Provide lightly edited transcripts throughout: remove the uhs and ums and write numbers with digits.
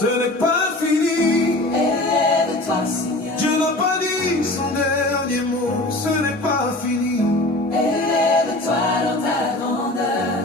Ce n'est pas fini. Élève-toi, Seigneur. Dieu n'a pas dit son dernier mot. Ce n'est pas fini. Élève-toi dans ta grandeur.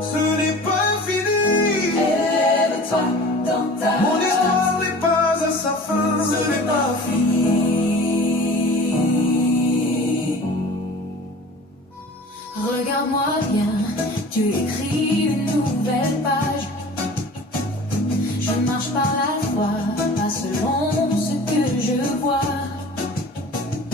Ce n'est pas fini. Élève-toi dans ta Mon histoire n'est pas à sa fin. Ce n'est pas fini. Regarde-moi bien, tu écris une nouvelle page. Je marche par la foi, pas selon ce que je vois.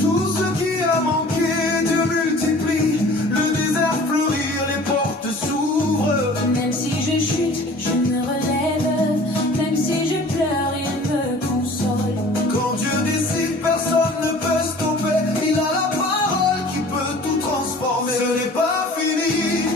Tout ce qui a manqué, Dieu multiplie. Le désert fleurit, les portes s'ouvrent. Même si je chute, je me relève. Même si je pleure, il me console. Quand Dieu décide, personne ne peut stopper. Il a la parole qui peut tout transformer. Ce n'est pas fini.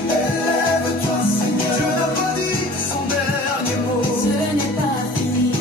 Élève-toi, Seigneur. Dieu n'a pas dit son dernier mot. Ce n'est pas fini.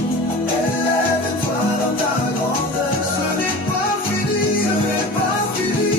Élève-toi dans ta grandeur. Ce n'est pas fini. Ce n'est pas fini.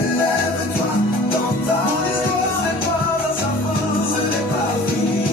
Élève-toi dans ta histoire n'est pas à sa fin. Ce n'est pas fini.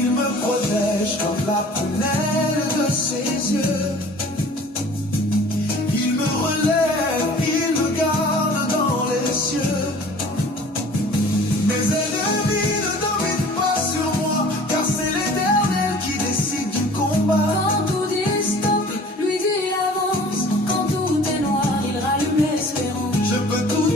Il me protège comme la prunelle de ses yeux.